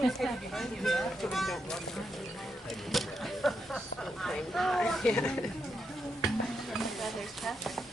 always good to be behind you, yeah. So we don't run. There's Catherine.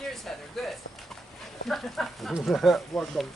Here's Heather, good. Welcome.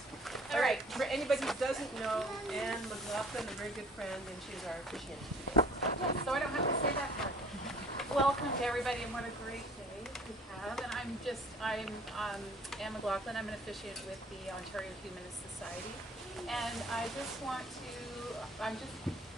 All right, for anybody who doesn't know, Anne McLaughlin, a very good friend, and she's our officiant today. So I don't have to say that part. Welcome to everybody, and what a great day we have. And I'm Anne McLaughlin. I'm an officiant with the Ontario Humanist Society. And I'm just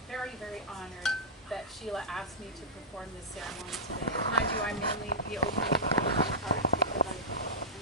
very, very honored that Sheila asked me to perform this ceremony today. Mind you, I'm mainly the opening part because I'm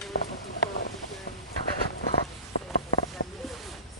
really looking forward to hearing what everyone has to say about reminiscence.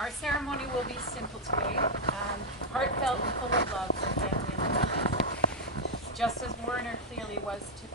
Our ceremony will be simple today, heartfelt and full of love for family and friends. Just as Stuart clearly was to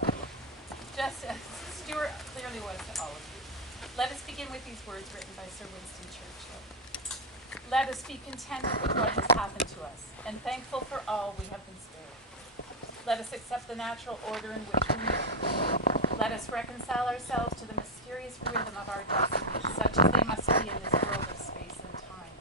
all of you. Let us begin with these words written by Sir Winston Churchill. Let us be contented with what has happened to us, and thankful for all we have been spared. Let us accept the natural order in which we live. Let us reconcile ourselves to the mysterious rhythm of our destinies, such as they must be in this world of space and time.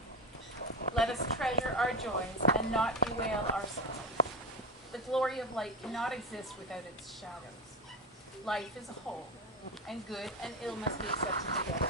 Let us treasure our joys and not bewail our sorrows. The glory of light cannot exist without its shadows. Life is a whole, and good and ill must be accepted together.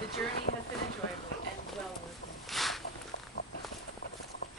The journey has been enjoyable and well worth it.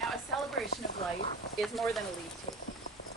Now, a celebration of life is more than a leave-taking.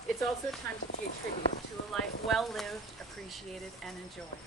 It's also a time to pay tribute to a life well-lived, appreciated, and enjoyed.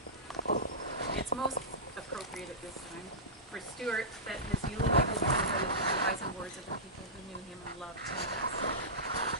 It's most appropriate at this time for Stuart that his eulogy will be devoted to the eyes and words of the people who knew him and loved him best.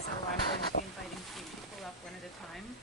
So I'm going to be inviting 3 people up one at a time.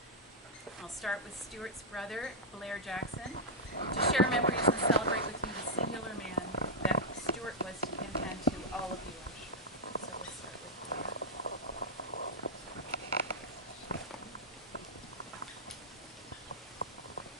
I'll start with Stuart's brother, Blair Jackson, to share memories and celebrate with you the singular man that Stuart was to him and to all of you, I'm sure. So we'll start with Blair.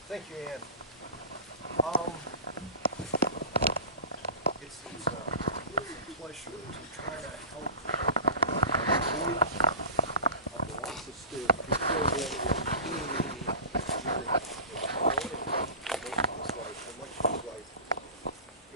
Thank you, Anne. It's a pleasure to try to help avoid the loss of Stuart before then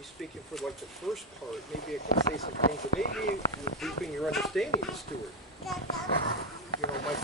speaking for like the first part, maybe I can say some things that maybe will deepen your understanding of Stuart. You know, my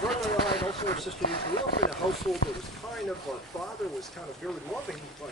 brother and I, and also our sister, we grew up in a household that was kind of, our father was kind of very loving, but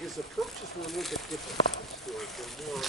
his approaches were a little bit different from Stuart. They're more of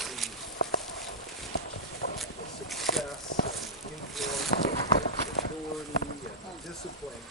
the success and influence and authority and discipline.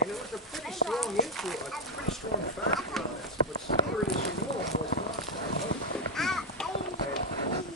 And it was a pretty strong influence, a pretty strong factor on us. But Stuart, as you know, was not that way. And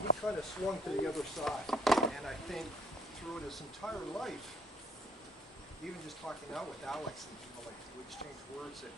he kind of swung to the other side. And I think through his entire life, even just talking out with Alex and like we exchanged words, that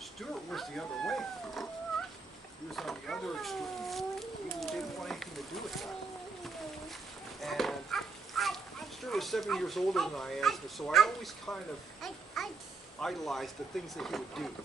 Stuart was the other way. He was on the other extreme. He didn't want anything to do with that. And Stuart was 7 years older than I am, so I always kind of idolized the things that he would do.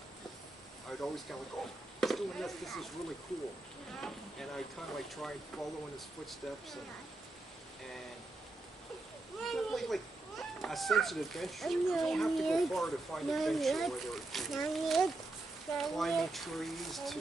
I'd always kind of like, oh, he's doing this is really cool. And I'd kind of like try and follow in his footsteps and definitely like a sense of adventure. You don't have to go far to find adventure, whether it's climbing trees to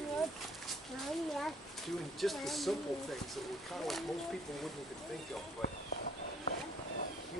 doing just the simple things that were kind of like most people wouldn't even think of. But he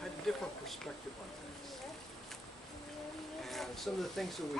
had a different perspective on things. And some of the things that we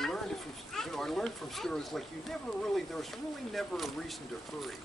learned from, I learned from Stuart is like there's really never a reason to hurry.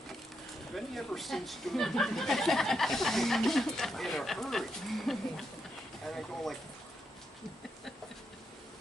Have any ever seen Stuart in a hurry? And I go like,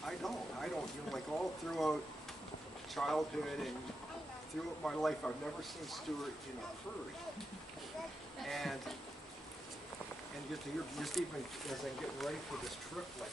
I don't, like all throughout childhood and throughout my life, I've never seen Stuart in a hurry. And just even as I'm getting ready for this trip, like,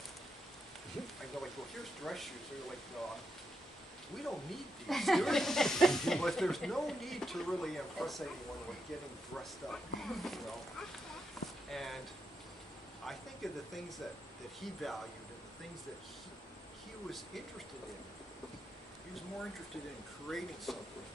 I go like, well, here's dress shoes. They're like, we don't need these, Stuart. But there's no need to really impress anyone with getting dressed up, you know. And I think of the things that he valued and the things that he was interested in. He was more interested in creating something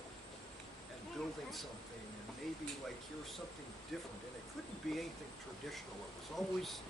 and building something and maybe be like, here's something different, and it couldn't be anything traditional. It was always,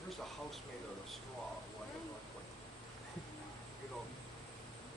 here's a house made out of straw, like, you know,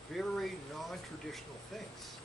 very non-traditional things.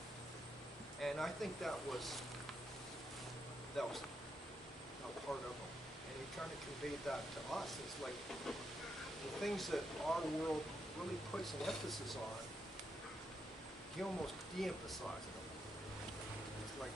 And I think that was a part of them. And he kind of conveyed that to us. It's like the things that our world really puts an emphasis on, he almost de-emphasized them. It's like,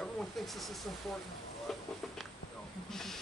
everyone thinks this is important. Well, no,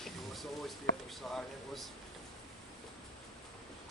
it was always the other side. It was,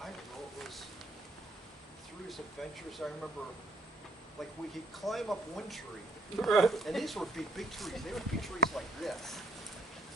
I don't know, it was through his adventures. I remember, like, he'd climb up one tree, and these would be big trees. They would be trees like this,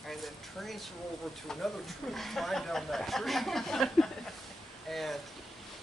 and then transfer over to another tree, climb down that tree, and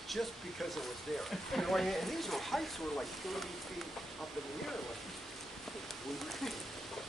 just because it was there. You know what I mean? And these were heights were like 30 feet up in the air, like,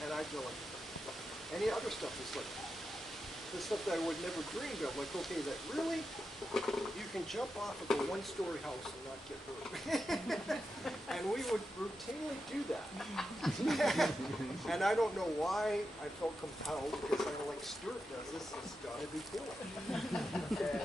and I'd go like, any other stuff is like, the stuff that I would never dreamed of, like, okay, that really, you can jump off of a one-story house and not get hurt. And we would routinely do that. And I don't know why I felt compelled, because I'm like, Stuart does this, it's gotta be cool. And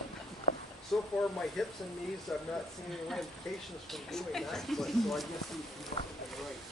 so far, my hips and knees, I've not seen any ramifications from doing that, but so I guess he must have been right.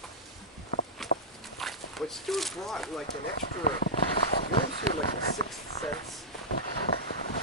But Stuart brought like an extra, you always hear like a sixth sense,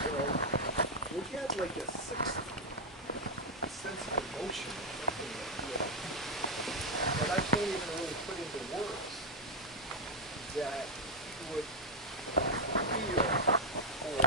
you know, we had like a sixth sense of emotion or something that I can't even really put into words, that would feel or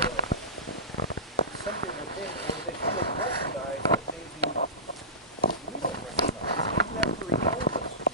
something within, and that he would recognize that maybe we don't recognize. Even after he told us, we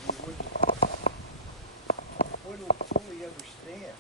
wouldn't fully understand.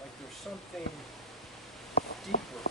Like there's something deeper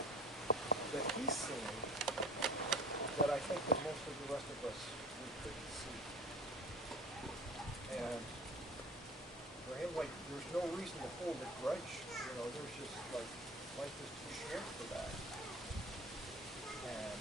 that he's seeing that I think that most of the rest of us we couldn't see. And for him, like, there's no reason to hold a grudge. You know, there's just like, life is too short for that. And I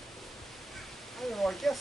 don't know, I guess,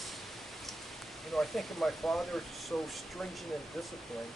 you know, I think of my father so stringent and disciplined,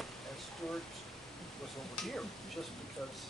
and Stuart was over here just because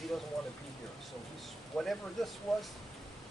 he doesn't want to be here. So he's, whatever this was,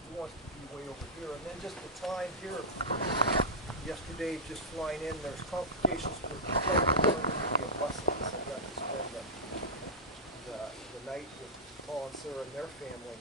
he wants to be way over here. And then just the time here, yesterday just flying in, there's complications with the flight going to be a busing. So I got to spend the night with Paul and Sarah and their family.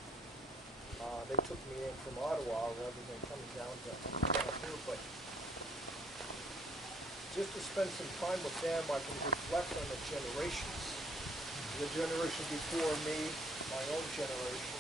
They took me in from Ottawa rather than coming down here, but just to spend some time with them, I can reflect on the generations. The generation before me, my own generation,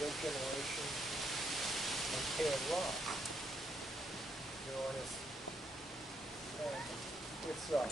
their generation, and Kay and Rob. You know, and it's our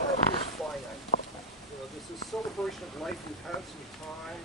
time is finite. You know, this is celebration of life. We've had some time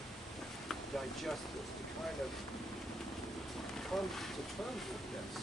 to digest this, to kind of come to terms with this.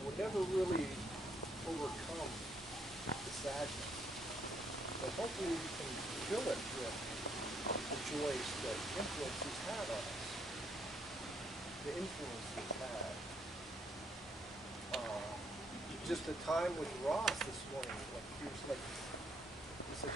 We'll never really overcome the sadness, but hopefully we can fill it with the joys that influence he's had on us. The influence he's had. Just the time with Ross this morning, like he was like,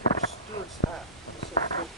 here's Stuart's hat. It's so cool.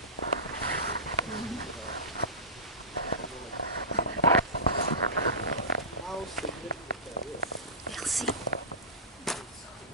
How significant that is. Merci. To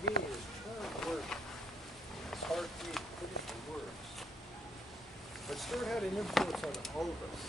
me, it's hard for me to put into words. But Stuart had an influence on all of us.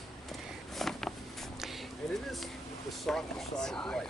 And it is the softer side of life.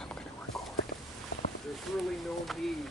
There's really no need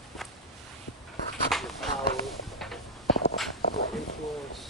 for power, for influence,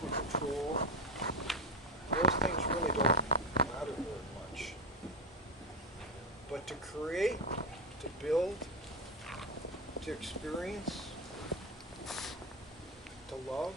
for control. Those things really don't matter very much. But to create, to build, to experience, to love,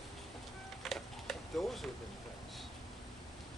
those are the things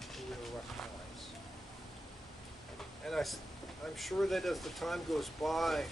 that we will recognize. And I'm sure that as the time goes by,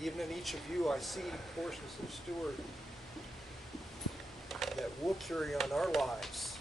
even in each of you, I see portions of Stuart that will carry on our lives.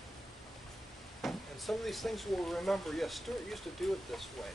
And some of these things we'll remember, yes, Stuart used to do it this way.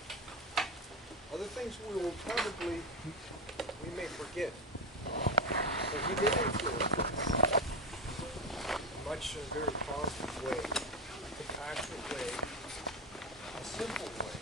Other things we will probably, we kid. So he did influence us, much in a very positive way, a compassionate way, a simple way.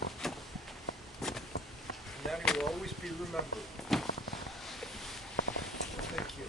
And that will always be remembered. Thank you.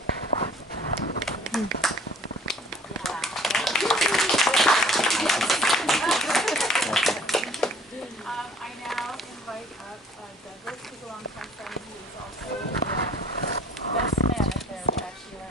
I now invite up Douglas, who's a longtime friend, who is also the best man at their actually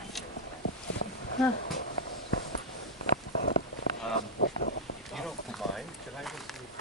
If you don't mind, could I just leave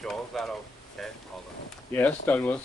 Joel, is that okay? Hold on. Yes, Douglas.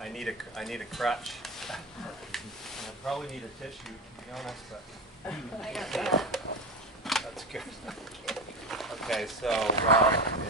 I need a crutch. I probably need a tissue, to be honest, but that's good. Okay, so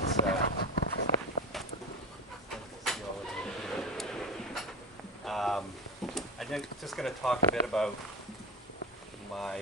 it's I'm just going to talk a bit about my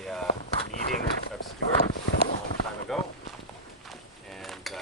meeting of Stuart a long time ago, and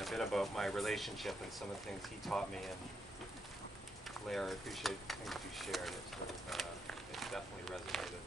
a bit about my relationship and some of the things he taught me. And Claire, I appreciate the things you shared. It definitely resonated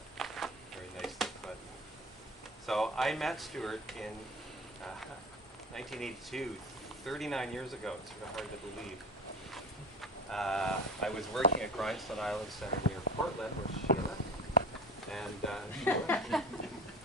very nicely. But so I met Stuart in 1982, 39 years ago. It's sort of hard to believe. I was working at Grindstone Island Center near Portland with Sheila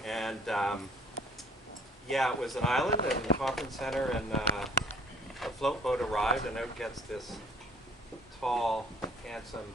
and yeah, it was an island and a conference center, and a float boat arrived, and out gets this tall, handsome,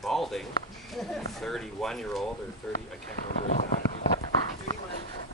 balding 31-year-old or 30, I can't remember exactly.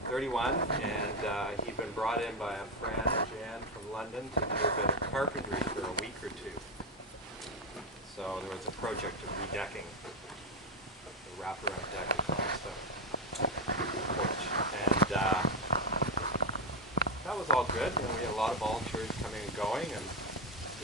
31, and he'd been brought in by a friend, Jan, from London, to do a bit of carpentry for a week or two. So there was a project of redecking the wraparound deck of the porch. And that was all good. And we had a lot of volunteers coming and going. And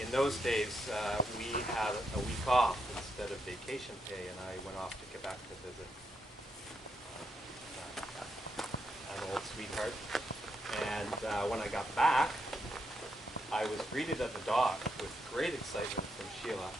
in those days, we had a week off instead of vacation pay, and I went off to Quebec to visit an old sweetheart. And when I got back, I was greeted at the dock with great excitement from Sheila.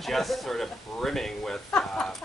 Just sort of brimming with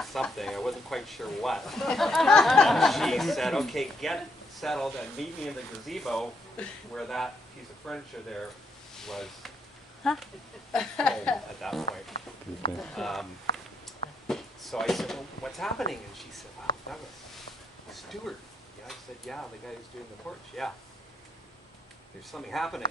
something. I wasn't quite sure what. She said, okay, get settled and meet me in the gazebo where that piece of furniture there was home at that point. So I said, well, what's happening? And she said, wow, that was Stuart. Yeah, I said, yeah, the guy who's doing the porch, yeah. There's something happening.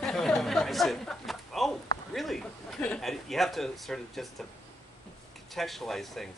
I said, oh, really? And you have to sort of just to contextualize things.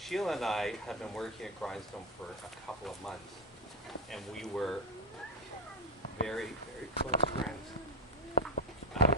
Sheila and I had been working at Grindstone for a couple of months, and we were very, very close friends.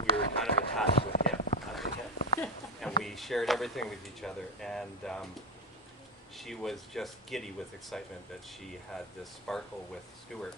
We were kind of attached with him at the hip, and we shared everything with each other. And she was just giddy with excitement that she had this sparkle with Stuart.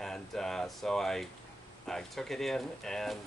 And so I took it in and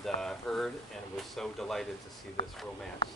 heard, and was so delighted to see this romance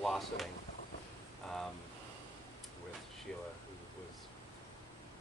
blossoming with Sheila, who was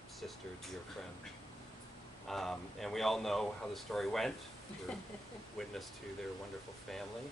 sister, dear friend. And we all know how the story went. We're witness to their wonderful family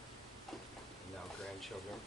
and now grandchildren.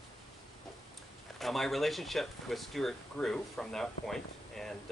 Now my relationship with Stuart grew from that point, and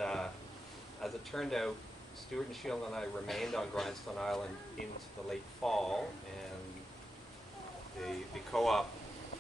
as it turned out, Stuart and Sheila and I remained on Grindstone Island into the late fall, and the co-op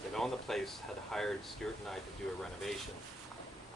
that owned the place had hired Stuart and I to do a renovation.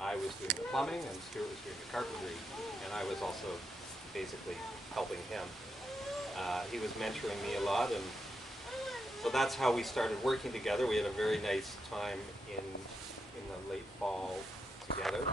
I was doing the plumbing, and Stuart was doing the carpentry, and I was also basically helping him. He was mentoring me a lot, and so that's how we started working together. We had a very nice time in the late fall together.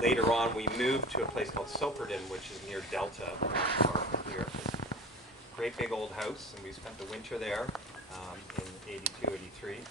Later on, we moved to a place called Soperton, which is near Delta, far from here. Great big old house, and we spent the winter there in 82, 83.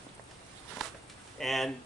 And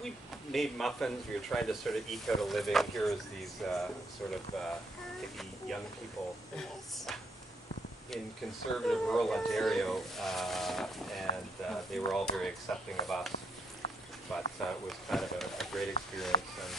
we made muffins. We were trying to sort of eke out a living. Here was these sort of hippie young people in conservative rural Ontario, and they were all very accepting of us. But it was kind of a great experience, and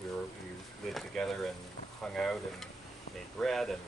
we lived together and hung out and made bread and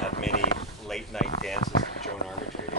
had many late night dances with Joan Armatrading.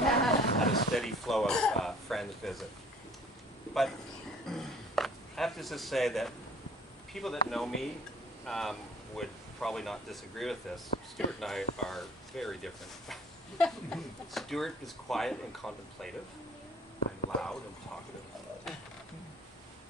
Had a steady flow of friends visit. But I have to just say that people that know me would probably not disagree with this. Stuart and I are very different. Stuart is quiet and contemplative. I'm loud and talkative.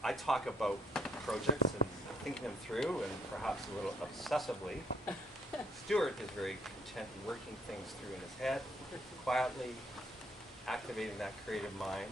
I talk about projects and thinking them through, and perhaps a little obsessively. Stuart is very content in working things through in his head, quietly activating that creative mind.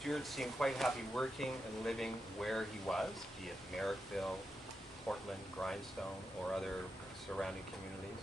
Stuart seemed quite happy working and living where he was, be it Merrickville, Portland, Grindstone, or other surrounding communities.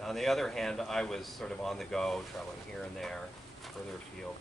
Now, on the other hand, I was sort of on the go, traveling here and there, further afield.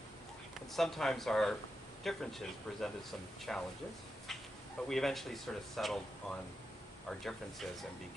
And sometimes our differences presented some challenges, but we eventually sort of settled on our differences and we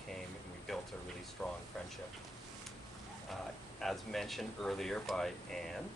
built a really strong friendship. As mentioned earlier by Anne,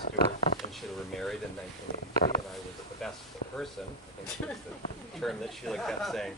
Stuart and Sheila were married in 1983, and I was the best person, I think was the term that Sheila kept saying.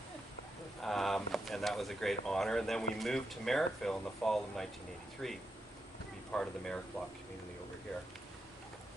And that was a great honor. And then we moved to Merrickville in the fall of 1983 to be part of the Merrick Block community over here.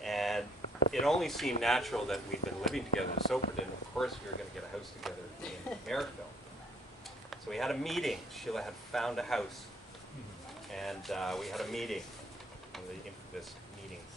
And it only seemed natural that we'd been living together in Soperton. Of course, we were going to get a house together in Merrickville. So we had a meeting. Sheila had found a house. And we had a meeting, one of the infamous meetings.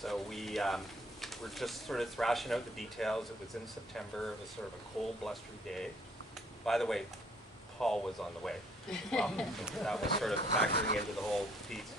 So we were just sort of thrashing out the details. It was in September. It was sort of a cold, blustery day. By the way, Paul was on the way. Well, that was sort of factoring into the whole piece.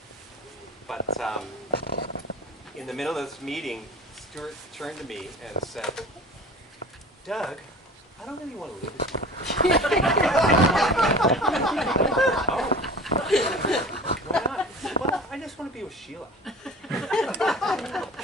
But in the middle of this meeting, Stuart turned to me and said, "Doug, I don't really want to live with you." Oh. Why not? Well, I just want to be with Sheila.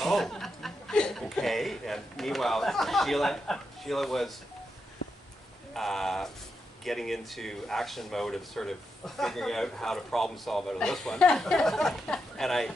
Oh. Okay. And meanwhile, Sheila was getting into action mode of sort of figuring out how to problem solve out of this one. And I'm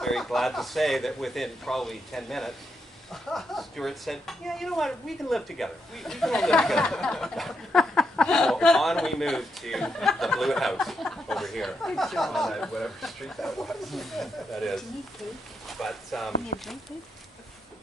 very glad to say that within probably 10 minutes, Stuart said, "Yeah, you know what, we can live together. We can all live together." So on we moved to the Blue House over here on whatever street that was. That is. But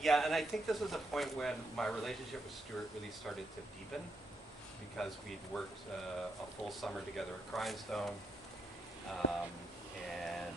yeah, and I think this was a point when my relationship with Stuart really started to deepen, because we'd worked a full summer together at Grindstone, and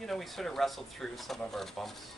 you know, we sort of wrestled through some of our bumps.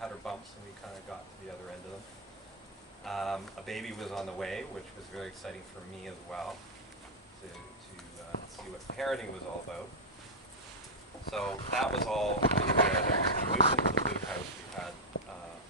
Had our bumps, and we kind of got to the other end of them. A baby was on the way, which was very exciting for me as well, to see what parenting was all about. So that was all really good. We moved into the Blue House. We had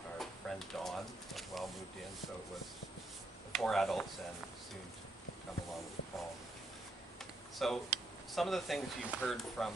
our friend Dawn as well moved in, so it was the 4 adults and soon to come along with Paul. So some of the things you've heard from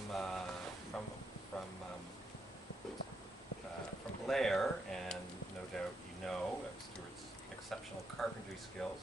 Blair, and no doubt you know of Stuart's exceptional carpentry skills,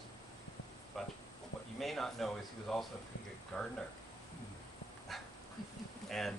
but what you may not know is he was also a pretty good gardener. And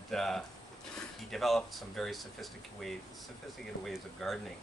he developed some very sophisticated ways of gardening,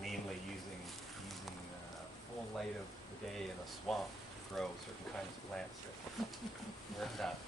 namely using full light of the day in a swamp to grow certain kinds of plants that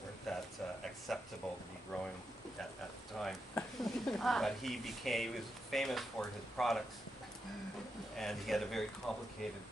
weren't that acceptable to be growing at the time. But he was famous for his products, and he had a very complicated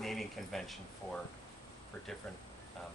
naming convention for different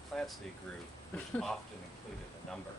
plants that he grew, which often included a number,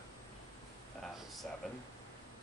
7,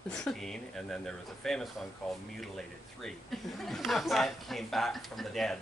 15, and then there was a famous one called Mutilated 3. The plant came back from the dead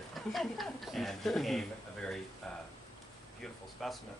and became a very beautiful specimen.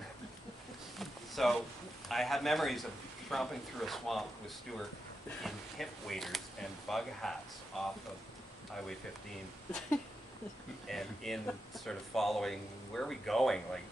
So I had memories of tromping through a swamp with Stuart in hip waders and bug hats off of Highway 15, and in sort of following, where are we going? Like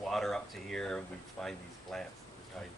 water up to here, and we'd find these plants that were tied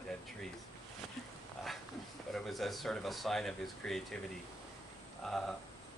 to dead trees. But it was a sort of a sign of his creativity.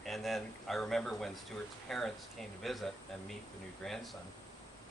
And then I remember when Stuart's parents came to visit and meet the new grandson,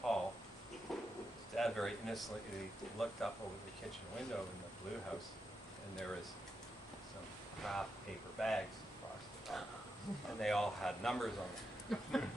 Paul, his dad Dad very innocently looked up over the kitchen window in the blue house, and there was some craft paper bags across the top, and they all had numbers on them.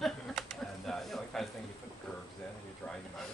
And you know, the kind of thing you put herbs in and you dry them out.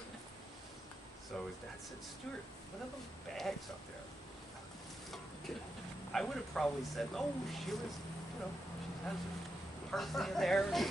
So his dad said, "Stuart, what are those bags up there?" I would have probably said, "Oh, she was, you know, she has a parsley in there." And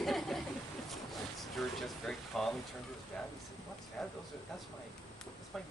Stuart just very calmly turned to his dad and said, "What's that? That's my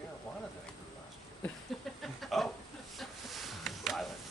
marijuana that I grew last year." Oh, silence.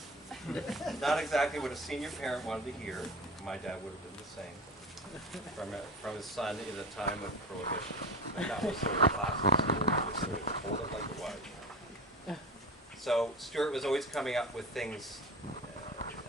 Not exactly what a senior parent wanted to hear. My dad would have done the same from his son in a time of prohibition. But that was sort of classic Stuart, just sort of told it like it was. So Stuart was always coming up with things,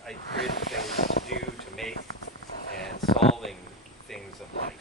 I created things to do, to make, and solving things of life.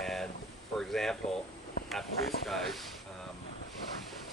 And for example, at Blue Skies,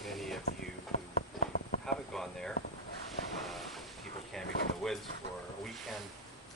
many of you who haven't gone there, people camping in the woods for a weekend,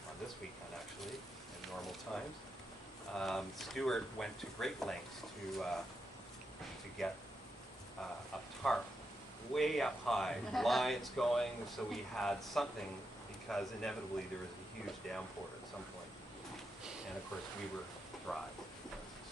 on this weekend actually, in normal times. Stuart went to great lengths to get a tarp way up high, lines going, so we had something, because inevitably there was a huge downpour at some point. And of course we were dry,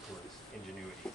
Stuart's ingenuity.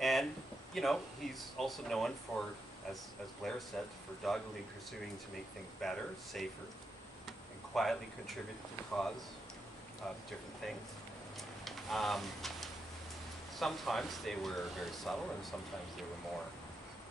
And, you know, he's also known for, as Blair said, for doggedly pursuing to make things better, safer, and quietly contribute to the cause of different things. Sometimes they were very subtle, and sometimes they were more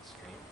extreme.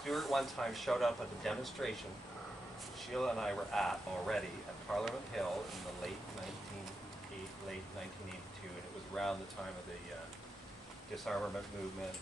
Stuart one time showed up at a demonstration Sheila and I were at already at Parliament Hill in the late 1982, and it was around the time of the disarmament movement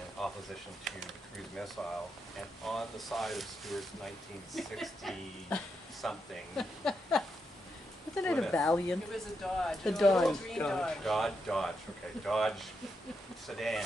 and opposition to cruise missile. And on the side of Stuart's 1960-something Wasn't it a Valiant? It was a Dodge. A Dodge. Green Dodge. Dodge, okay, Dodge sedan,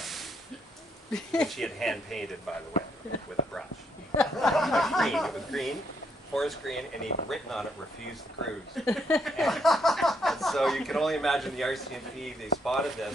which he had hand-painted, by the way, with a brush. It was green, forest green, and he'd written on it, "Refuse the cruise." And so you can only imagine the RCMP, they spotted this,